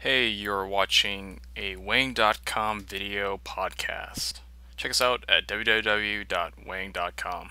Hey, you're watching a Wang.com video podcast. Check us out at www.wang.com.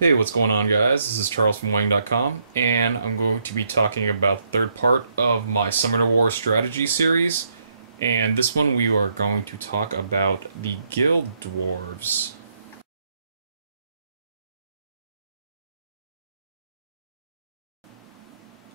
Hey, what's going on, guys? This is Charles from Wang.com, and I'm going to be talking about the third part of my Summoner War strategy series. And this one, we are going to talk about the Guild Dwarves.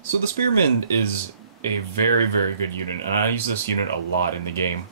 So the Spearman is a very, very good unit, and I use this unit a lot in the game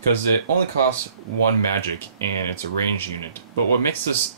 because it only costs 1 magic and it's a ranged unit. But what makes this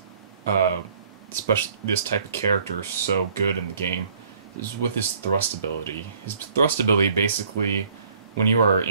this type of character so good in the game is with his thrust ability. His thrust ability basically, when you're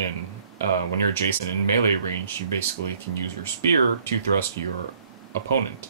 adjacent in melee range, you basically can use your spear to thrust your opponent,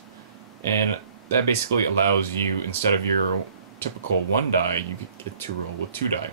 and that basically allows you, instead of your typical 1 die, you get to roll with 2 die.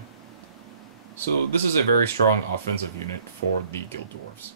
So this is a very strong offensive unit for the Guild Dwarves.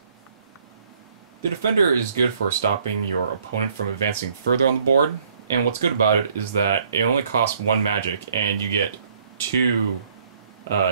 The Defender is good for stopping your opponent from advancing further on the board, and what's good about it is that it only costs 1 magic and you get 2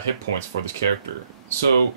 hit points for this character. So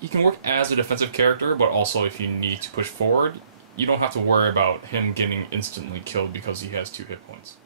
he can work as a defensive character, but also if you need to push forward, you don't have to worry about him getting instantly killed because he has 2 hit points.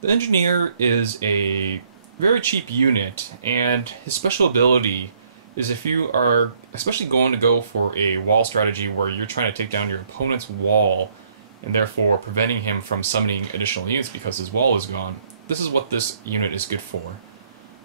The Engineer is a very cheap unit, and his special ability is, if you are especially going to go for a wall strategy where you're trying to take down your opponent's wall and therefore preventing him from summoning additional units because his wall is gone, this is what this unit is good for.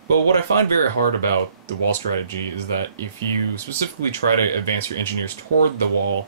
But what I find very hard about the wall strategy is that if you specifically try to advance your engineers toward the wall,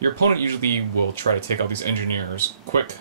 your opponent usually will try to take out these engineers quick,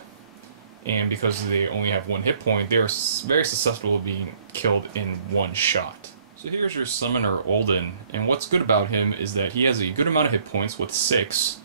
and because they only have 1 hit point, they're very susceptible to being killed in 1 shot. So here's your Summoner Olden, and what's good about him is that he has a good amount of hit points with 6,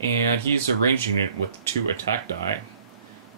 and he's a ranged unit with 2 attack die.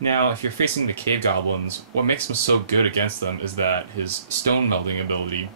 Now, if you're facing the Cave Goblins, what makes him so good against them is that his Stone Melding ability.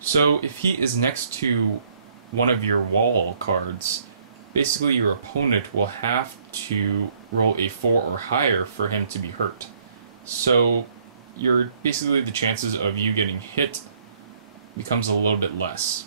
So if he is next to one of your wall cards, basically your opponent will have to roll a 4 or higher for him to be hurt. So basically the chances of you getting hit becomes a little bit less.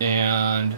And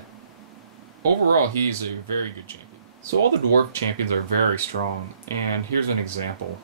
overall, he's a very good champion. So all the dwarf champions are very strong, and here's an example.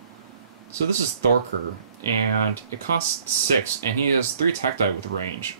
So this is Thorker, and it costs 6, and he has 3 attack die with range.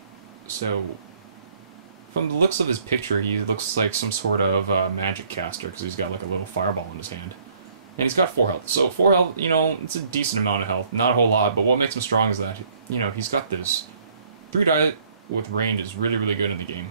So from the looks of his picture, he looks like some sort of magic caster, because he's got like a little fireball in his hand. And he's got 4 health. So 4 health, it's a decent amount of health. Not a whole lot, but what makes him strong is that, he's got this 3 die with range is really, really good in the game.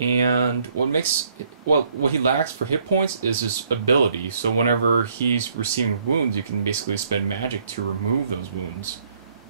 And what he lacks for hit points is his ability. So whenever he's receiving wounds, you can basically spend magic to remove those wounds.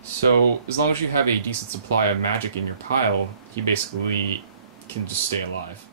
So as long as you have a decent supply of magic in your pile, he basically can just stay alive.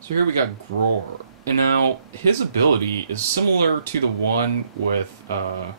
So here we got Gror. And now his ability is similar to the one with that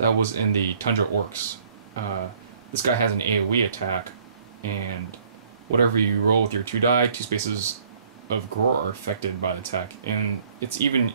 was in the Tundra Orcs. This guy has an AoE attack, and whatever you roll with your 2 die, 2 spaces of Gror are affected by the attack, and it's even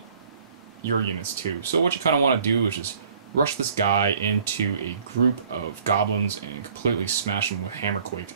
your units too. So what you kind of want to do is just rush this guy into a group of goblins and completely smash him with Hammerquake.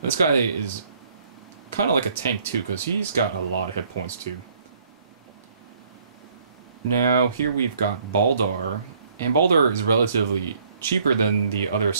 And this guy is kind of like a tank too, because he's got a lot of hit points too. Now here we've got Baldar, and Baldar is relatively cheaper than the other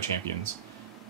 champions,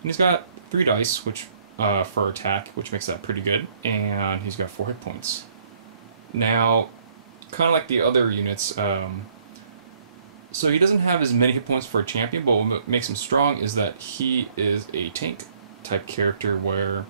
and he's got 3 dice, which for attack, which makes that pretty good, and he's got 4 hit points. Now, kind of like the other units, so he doesn't have as many hit points for a champion, but what makes him strong is that he is a tank type character where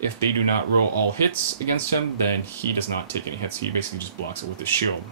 if they do not roll all hits against him, then he does not take any hits. He basically just blocks it with his shield.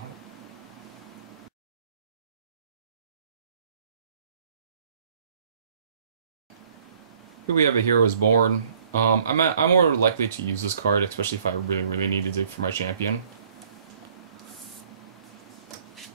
Here we have a Hero's Born. I'm more likely to use this card, especially if I really, really needed it for my champion.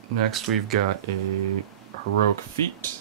Next we've got a Heroic Feat,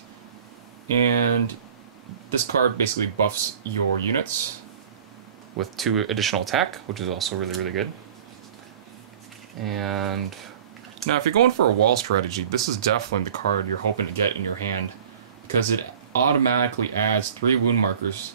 and this card basically buffs your units with 2 additional attack, which is also really, really good. And now if you're going for a wall strategy, this is definitely the card you're hoping to get in your hand, because it automatically adds 3 wound markers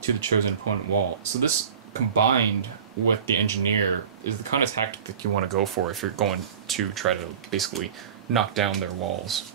to the chosen opponent wall. So this combined with the engineer is the kind of tactic that you want to go for if you're going to try to basically knock down their walls.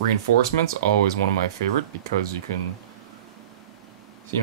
Reinforcements, always one of my favorite because you can,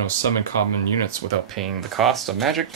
summon common units without paying the cost of magic.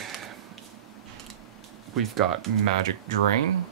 We've got Magic Drain,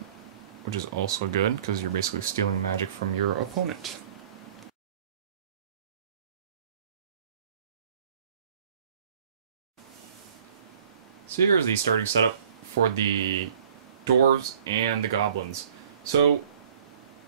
which is also good because you're basically stealing magic from your opponent. So here's the starting setup for the Dwarves and the Goblins. So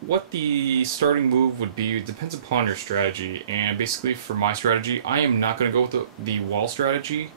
what the starting move would be depends upon your strategy, and basically for my strategy, I am not going to go with the wall strategy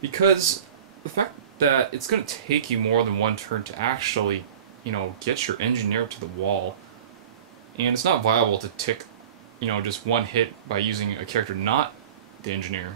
because the fact that it's going to take you more than one turn to actually, get your engineer to the wall, and it's not viable to tick, just one hit by using a character not the engineer.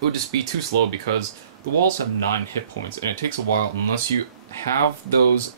It would just be too slow because the walls have 9 hit points, and it takes a while unless you have those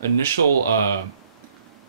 initial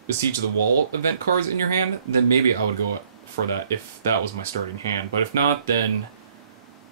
Besiege the Wall event cards in your hand, then maybe I would go for that if that was my starting hand. But if not, then,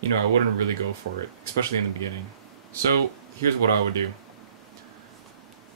I wouldn't really go for it, especially in the beginning. So here's what I would do.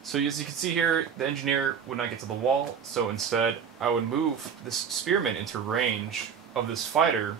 So as you can see here, the engineer would not get to the wall, so instead I would move this spearman into range of this fighter,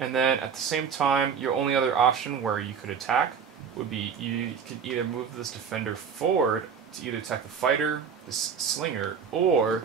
and then at the same time, your only other option where you could attack would be you could either move this defender forward to either attack the fighter, this slinger, or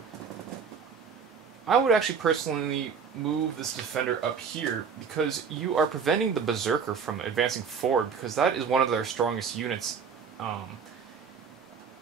I would actually personally move this defender up here because you are preventing the berserker from advancing forward, because that is one of their strongest units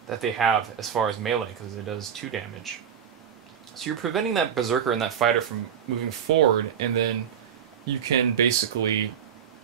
that they have as far as melee, because it does 2 damage. So you're preventing that berserker and that fighter from moving forward, and then you can basically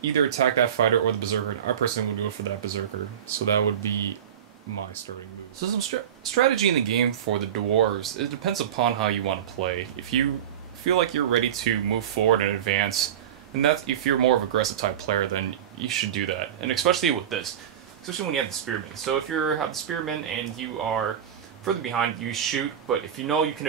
either attack that fighter or the berserker, and I personally would go for that berserker, so that would be my starting move. So some strategy in the game for the Dwarves, it depends upon how you want to play. If you feel like you're ready to move forward and advance, and that's if you're more of an aggressive type player, then you should do that. And especially with this, especially when you have the spearmen. So if you have the spearmen and you are further behind, you shoot, but if you know you can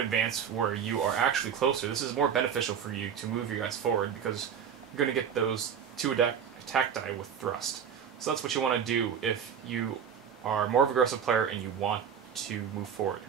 advance where you are actually closer, this is more beneficial for you to move your guys forward because you're going to get those 2 attack die with thrust. So that's what you want to do if you are more of an aggressive player and you want to move forward.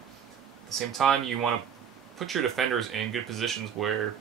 At the same time, you want to put your defenders in good positions where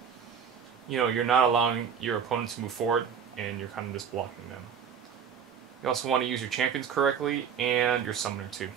you're not allowing your opponent to move forward and you're kind of just blocking them. You also want to use your champions correctly and your summoner too.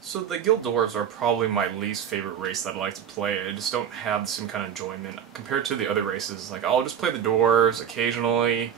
So the Guild Dwarves are probably my least favorite race that I like to play. I just don't have the same kind of enjoyment compared to the other races. Like, I'll just play the Dwarves occasionally,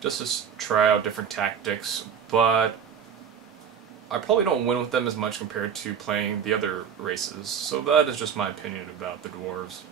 just to try out different tactics, but I probably don't win with them as much compared to playing the other races. So that is just my opinion about the Dwarves.